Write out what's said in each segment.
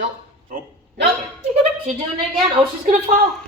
Nope. Oh. Nope. She's doing it again. Oh, she's gonna fall.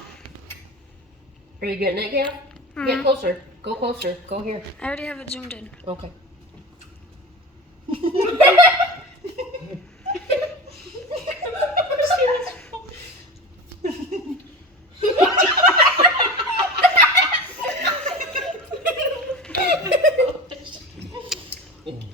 Are you getting it, Gail? Get closer. Go closer. Go here. I already have it zoomed in. Okay.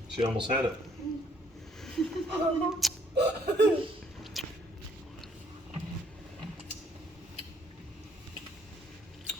She almost had it.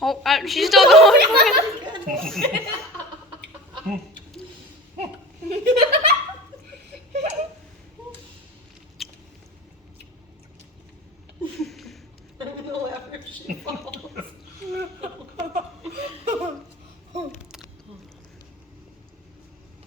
Oh, she's still going for it. I'm gonna laugh if she falls.